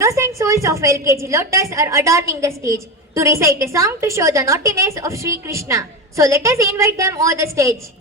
Innocent souls of LKG Lotus are adorning the stage to recite a song to show the naughtiness of Sri Krishna. So let us invite them on the stage.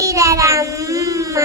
ಮೆತ್ತಿದರಮ್ಮ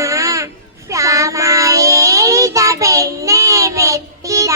ಶ್ರಮ ಹೇಳಿದ ಬೆಣ್ಣೆ ಮೆತ್ತಿದ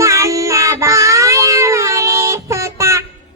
ನನ್ನ ಬಾಯ ಹೊರೆಸುತ್ತ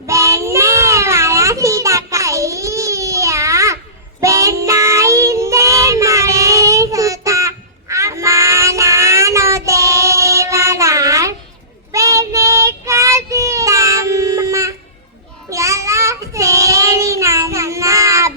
ಬೆಣ್ಣೆ ವರಸಿದ ಕೈಯ ಬೆನ್ನ ಹಿಂದೆ ಮರೆಸುತ್ತ ಅಮ್ಮ ನಾನು ದೇವರ ಬೆಣ್ಣೆ ಕದಿರಮ್ಮ ಎಲ್ಲ ಸೇರಿ ನನ್ನ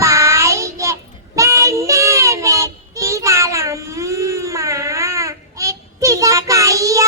ಬಾಯಿಗೆ ಬೆಣ್ಣೆ ಮೆತ್ತಿದರಮ್ಮ ಎತ್ತಿದ ಕೈಯ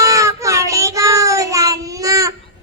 ಕೊಡೆಗೋಲನ್ನು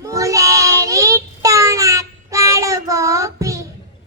ಮುಲೆಲಿಟ್ಟು ನಕ್ಕಳು ಗೋಪಿ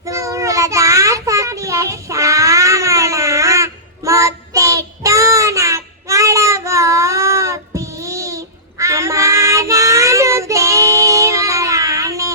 ದೂರದ ಸತಿಯ ಶ್ರಾವಣ ಮೊತ್ತೆಟ್ಟು ನಕ್ಕಳು ಗೋಪಿ ಅಮ್ಮ ನಾನು ದೇವರಾಣೆ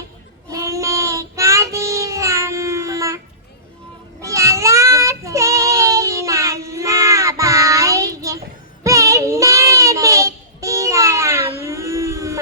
ಬೆಣ್ಣೆ ಕದಿರಮ್ಮ ಎಲ್ಲ ಸೇರಿ ನನ್ನ ಬಾಯಿಗೆ ಬೆಣ್ಣೆ ಮೆತ್ತಿದರಮ್ಮ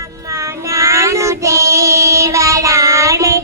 ಅಮ್ಮ ನಾನು ದೇವರಾಣೆ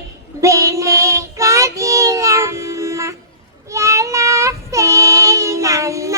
ಬೆಣ್ಣೆ ಕದಿರಮ್ಮ ಎಲ್ಲ ಸೇರಿ ನನ್ನ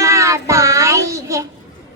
ಬಾಯಿಗೆ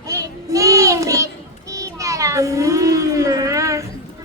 ಬೆಣ್ಣೆ ಮೆತ್ತಿದರಮ್ಮ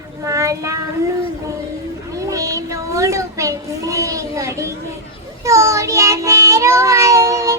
ಅಮ್ಮ ನಾನು ನೋಡು ಬೆಣ್ಣೆ ಗಡಿಗೆ ಸೂರ್ಯ ಸೇರುವಲ್ಲಿ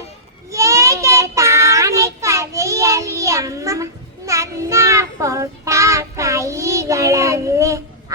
ಹೇಗೆ ತಾನೆ ಕದಿಯಲಿ ಅಮ್ಮ ನನ್ನ ಪೊಟ್ಟ ಕೈಗಳಲ್ಲಿ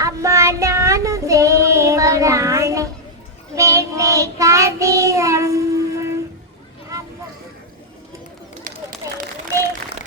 ಅಮ್ಮ ನಾನು ದೇವರಾಣೆ ಬೆಣ್ಣೆ ಕದಿರಮ್ಮ